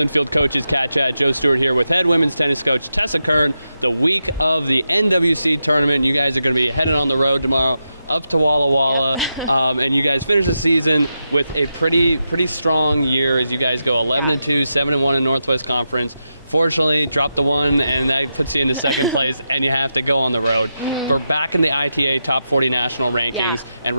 Linfield Coaches CatChat. Joe Stewart here with head women's tennis coach Tessa Kern. The week of the NWC tournament, you guys are going to be heading on the road tomorrow up to Walla Walla, and you guys finish the season with a pretty strong year as you guys go 11-2, 7-1 in Northwest Conference. Fortunately, dropped the one, and that puts you into second place, and you have to go on the road. We're back in the ITA Top 40 national rankings and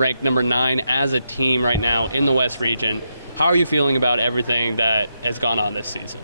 ranked number 9 as a team right now in the West region. How are you feeling about everything that has gone on this season?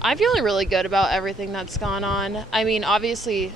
I'm feeling really good about everything that's gone on. I mean, obviously,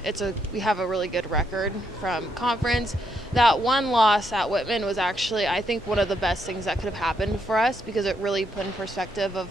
we have a really good record from conference. That one loss at Whitman was actually, I think, one of the best things that could have happened for us because it really put in perspective of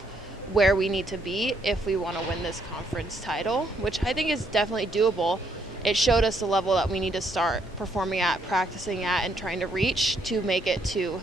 where we need to be if we want to win this conference title, which I think is definitely doable. It showed us the level that we need to start performing at, practicing at, and trying to reach to make it to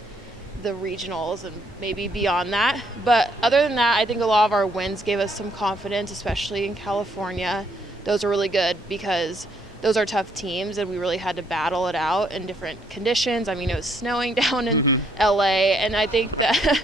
the regionals and maybe beyond that. But other than that, I think a lot of our wins gave us some confidence, especially in California. Those are really good because those are tough teams and we really had to battle it out in different conditions. I mean, it was snowing down in LA, and I think that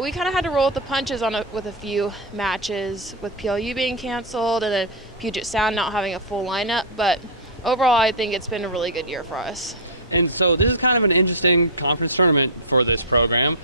we kind of had to roll with the punches with a few matches with PLU being canceled and then Puget Sound not having a full lineup. But overall, I think it's been a really good year for us. And so this is kind of an interesting conference tournament for this program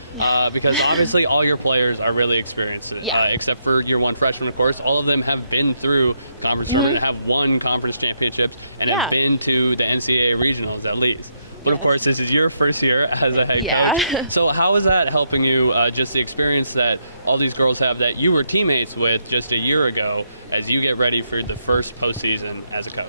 because obviously all your players are really experienced, except for your one freshman, of course. All of them have been through conference tournament, have won conference championships, and have been to the NCAA regionals at least. But of course, this is your first year as a head coach. So how is that helping you, just the experience that all these girls have that you were teammates with just a year ago as you get ready for the first postseason as a coach?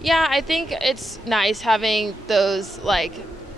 Yeah, I think it's nice having those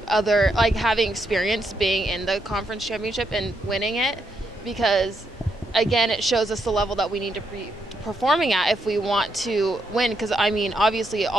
having experience being in the conference championship and winning it because, again, it shows us the level that we need to be performing at if we want to win. Because, I mean, obviously the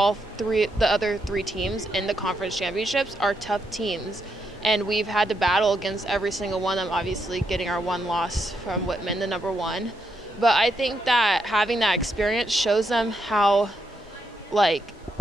other three teams in the conference championships are tough teams, and we've had to battle against every single one of them, obviously getting our one loss from Whitman, the number 1. But I think that having that experience shows them how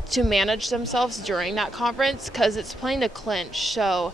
to manage themselves during that conference because it's playing to clinch. So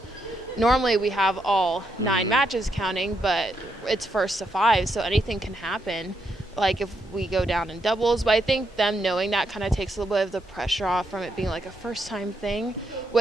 normally we have all 9 matches counting, but it's first to 5, so anything can happen, like if we go down in doubles. But I think them knowing that kind of takes a little bit of the pressure off from it being like a first time thing,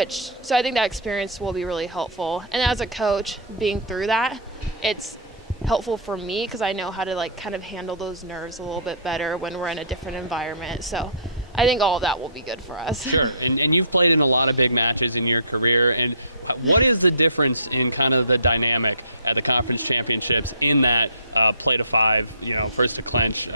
so I think that experience will be really helpful. And as a coach, being through that, it's helpful for me because I know how to kind of handle those nerves a little bit better when we're in a different environment. So I think all of that will be good for us. Sure, and you've played in a lot of big matches in your career, and what is the difference in kind of the dynamic at the conference championships in that play to 5, first to clinch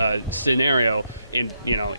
scenario in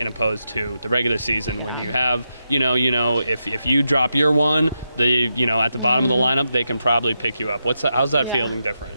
opposed to the regular season when you have, if you drop your one, at the bottom of the lineup, they can probably pick you up. How's that feeling different?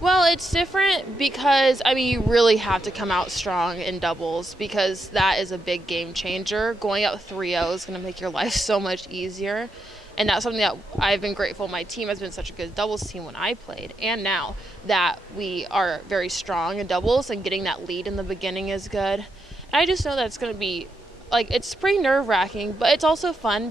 Well, it's different because, I mean, you really have to come out strong in doubles because that is a big game changer. Going out 3-0 is going to make your life so much easier. And that's something that I've been grateful. My team has been such a good doubles team when I played. And now that we are very strong in doubles and getting that lead in the beginning is good. And I just know that it's going to be, it's pretty nerve-wracking, but it's also fun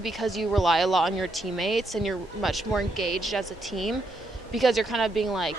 because you rely a lot on your teammates and you're much more engaged as a team because you're kind of being like,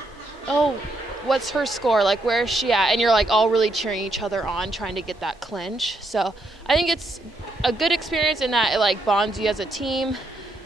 oh, what's her score? Where is she at? And you're all really cheering each other on, trying to get that clinch. So I think it's a good experience in that it bonds you as a team.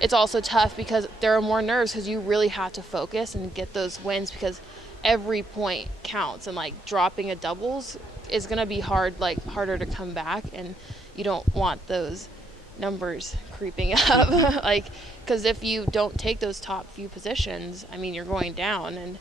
It's also tough because there are more nerves because you really have to focus and get those wins because every point counts, and dropping a doubles is going to be harder to come back, and you don't want those numbers creeping up because if you don't take those top few positions, I mean, you're going down. And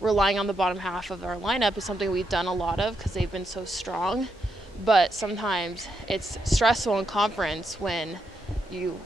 relying on the bottom half of our lineup is something we've done a lot of because they've been so strong. But sometimes it's stressful in conference when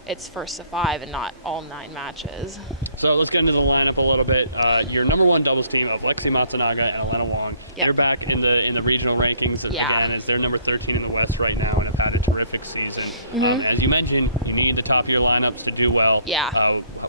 it's first to 5 and not all 9 matches. So let's get into the lineup a little bit. Your number 1 doubles team of Lexi Matsunaga and Elena Wong. They're back in the regional rankings again as they're number 13 in the West right now and have had a terrific season. As you mentioned, you need the top of your lineups to do well.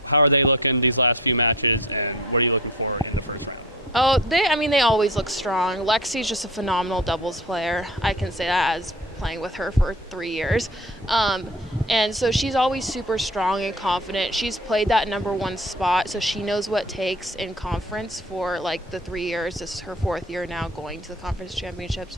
How are they looking these last few matches, and what are you looking for in the first round? Oh, they always look strong. Lexi's just a phenomenal doubles player. I can say that as playing with her for 3 years. And so she's always super strong and confident. She's played that number 1 spot, so she knows what it takes in conference for like the 3 years. This is her 4th year now going to the conference championships.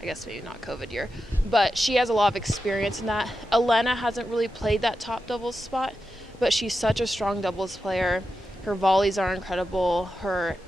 I guess maybe not COVID year, but she has a lot of experience in that. Elena hasn't really played that top doubles spot, but she's such a strong doubles player. Her volleys are incredible.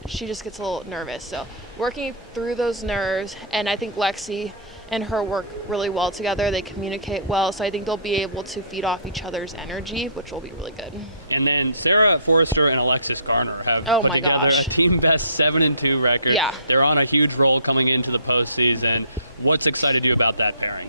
She just gets a little nervous. So working through those nerves, and I think Lexi and her work really well together. They communicate well, so I think they'll be able to feed off each other's energy, which will be really good. And then Sarah Forrester and Alexis Garner have put together gosh. a team best 7-2 record. Yeah. They're on a huge roll coming into the postseason. What's excited you about that pairing?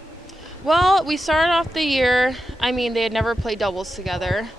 Well, we started off the year, they had never played doubles together,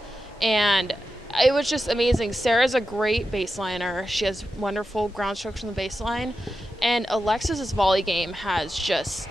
and it was just amazing. Sarah's a great baseliner. She has wonderful ground strokes from the baseline, and Alexis's volley game has just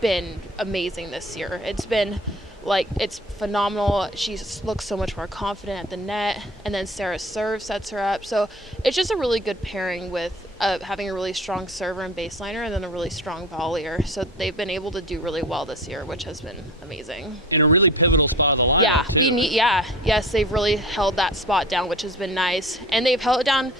been amazing this year. It's been it's phenomenal. She looks so much more confident at the net, and then Sarah's serve sets her up. So it's just a really good pairing with having a really strong server and baseliner, and then a really strong volleyer. So they've been able to do really well this year, which has been amazing. In a really pivotal spot of the line. Yeah, too. Yes, they've really held that spot down, which has been nice, and they've held it down,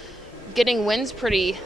getting wins pretty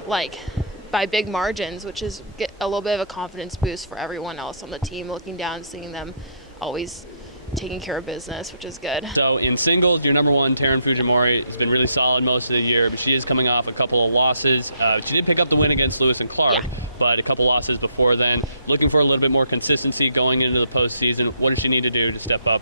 by big margins, which is a little bit of a confidence boost for everyone else on the team, looking down and seeing them always taking care of business, which is good. So in singles, your number 1, Taryn Fujimori, has been really solid most of the year, but she is coming off a couple of losses. She did pick up the win against Lewis and Clark, but a couple losses before then. Looking for a little bit more consistency going into the postseason. What does she need to do to step up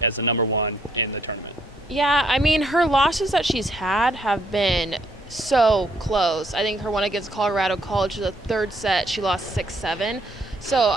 as the number 1 in the tournament? Yeah, her losses that she's had have been so close. I think her one against Colorado College, the 3rd set, she lost 6-7. So,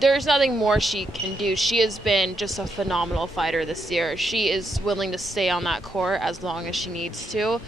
there's nothing more she can do. She has been just a phenomenal fighter this year. She is willing to stay on that court as long as she needs to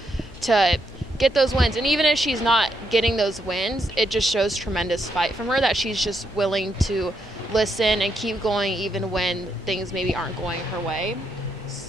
get those wins. And even if she's not getting those wins, it just shows tremendous fight from her, that she's just willing to listen and keep going even when things maybe aren't going her way.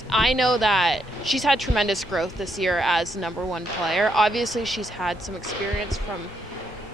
I know that she's had tremendous growth this year as number 1 player. Obviously, she's had some experience from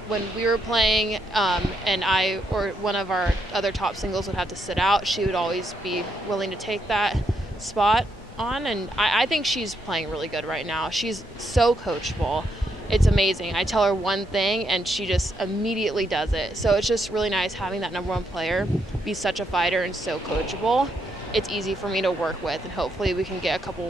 when we were playing, and I or one of our other top singles would have to sit out. She would always be willing to take that spot on, and I think she's playing really good right now. She's so coachable. It's amazing. I tell her one thing, and she just immediately does it. So it's just really nice having that number 1 player be such a fighter and so coachable. It's easy for me to work with, and hopefully we can get a couple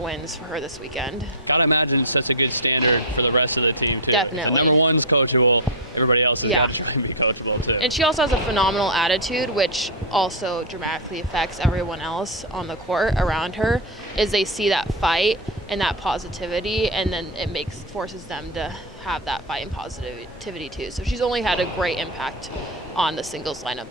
wins for her this weekend. Gotta imagine it sets a good standard for the rest of the team, too. Definitely. The number 1's coachable. Everybody else is got to try and be coachable, too. And she also has a phenomenal attitude, which also dramatically affects everyone else on the court around her, is they see that fight and that positivity, and then it forces them to have that fight and positivity too. So she's only had a great impact on the singles lineup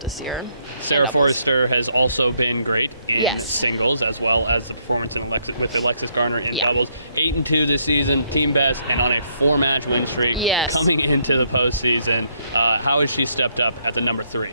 this year. Sarah Forrester has also been great in singles, as well as the performance with Alexis Garner in doubles. 8-2 this season, team best, and on a 4-match win streak coming into the postseason. How has she stepped up at the number 3?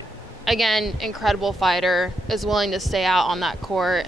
Again, incredible fighter, is willing to stay out on that court,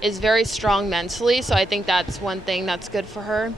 is very strong mentally, so I think that's one thing that's good for her.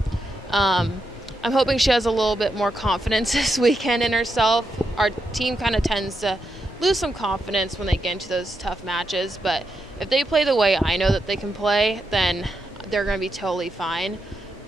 I'm hoping she has a little bit more confidence this weekend in herself. Our team kind of tends to lose some confidence when they get into those tough matches, but if they play the way I know that they can play, then they're going to be totally fine.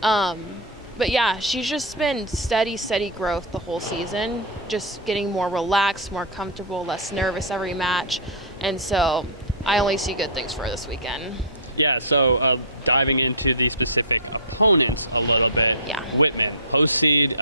But yeah, she's just been steady growth the whole season, just getting more relaxed, more comfortable, less nervous every match, and so I only see good things for her this weekend. Yeah, so diving into the specific opponents a little bit. Yeah. Whitman, post seed.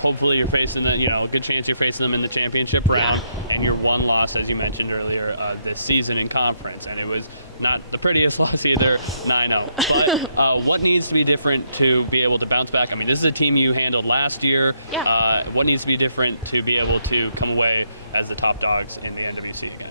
Hopefully you're facing them. A good chance you're facing them in the championship round. Yeah. And your 1 loss, as you mentioned earlier, this season in conference, and it was not the prettiest loss either, 9-0. But what needs to be different to be able to bounce back? This is a team you handled last year. Yeah. What needs to be different to be able to come away as the top dogs in the NWC again?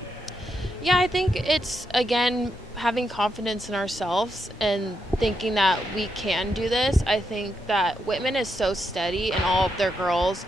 Yeah, I think it's, again, having confidence in ourselves and thinking that we can do this. I think that Whitman is so steady, and all of their girls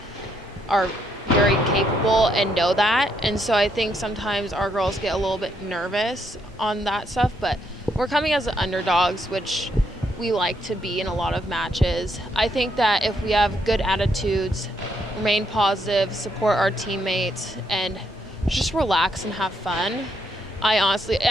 are very capable and know that. And so I think sometimes our girls get a little bit nervous on that stuff, but we're coming as underdogs, which we like to be in a lot of matches. I think that if we have good attitudes, remain positive, support our teammates, and just relax and have fun. I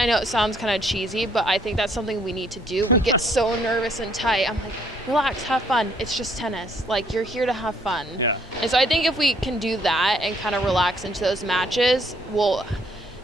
know it sounds kind of cheesy, but I think that's something we need to do. We get so nervous and tight. I'm like, relax, have fun. It's just tennis. Like, you're here to have fun. Yeah. And so I think if we can do that and kind of relax into those matches,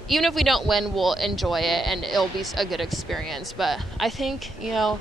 even if we don't win, we'll enjoy it and it'll be a good experience. But I think, if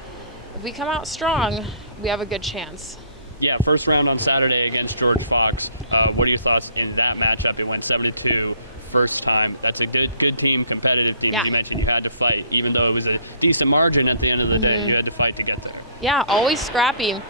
we come out strong, we have a good chance. Yeah, first round on Saturday against George Fox. What are your thoughts in that matchup? It went 7-2. First time. That's a good team, competitive team. Yeah. As you mentioned, you had to fight, even though it was a decent margin at the end of the day. You had to fight to get there. Yeah, always scrappy.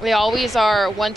They always are a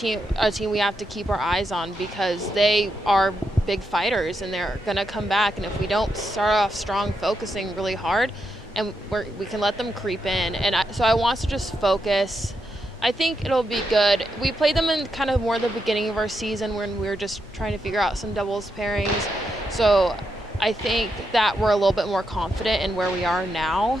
team we have to keep our eyes on because they are big fighters and they're going to come back. And if we don't start off strong, focusing really hard, and we can let them creep in. And so I want to just focus. I think it'll be good. We played them in kind of more the beginning of our season when we were just trying to figure out some doubles pairings. So I think that we're a little bit more confident in where we are now.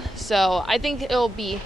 So I think it'll be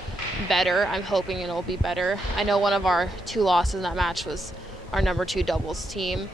better. I'm hoping it'll be better. I know one of our 2 losses in that match was our number 2 doubles team,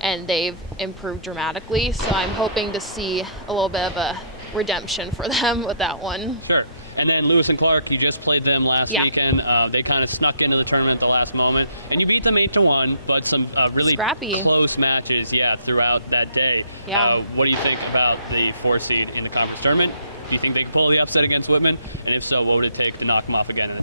and they've improved dramatically. So I'm hoping to see a little bit of a redemption for them with that one. Sure. And then Lewis and Clark, you just played them last weekend. They kind of snuck into the tournament at the last moment, and you beat them 8-1. But some really scrappy, close matches, throughout that day. Yeah. What do you think about the 4 seed in the conference tournament? Do you think they can pull the upset against Whitman? And if so, what would it take to knock them off again in the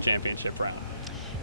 championship round?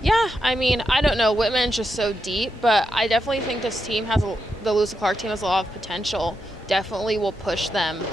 Yeah, I mean, I don't know. Whitman's just so deep, but I definitely think this team the Lewis and Clark team has a lot of potential. Definitely will push them.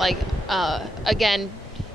Again,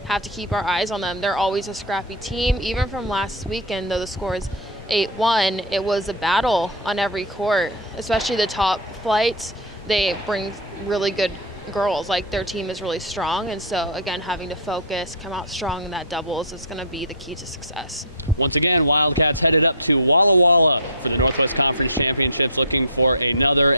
have to keep our eyes on them. They're always a scrappy team. Even from last weekend, though the score is 8-1, it was a battle on every court, especially the top flights. They bring really good girls. Their team is really strong, and so again, having to focus, come out strong in that doubles is going to be the key to success. Once again, Wildcats headed up to Walla Walla for the Northwest Conference Championships, looking for another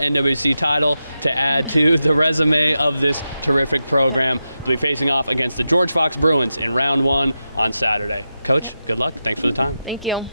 NWC title to add to the resume of this terrific program. We'll be facing off against the George Fox Bruins in round 1 on Saturday. Coach, good luck. Thanks for the time. Thank you.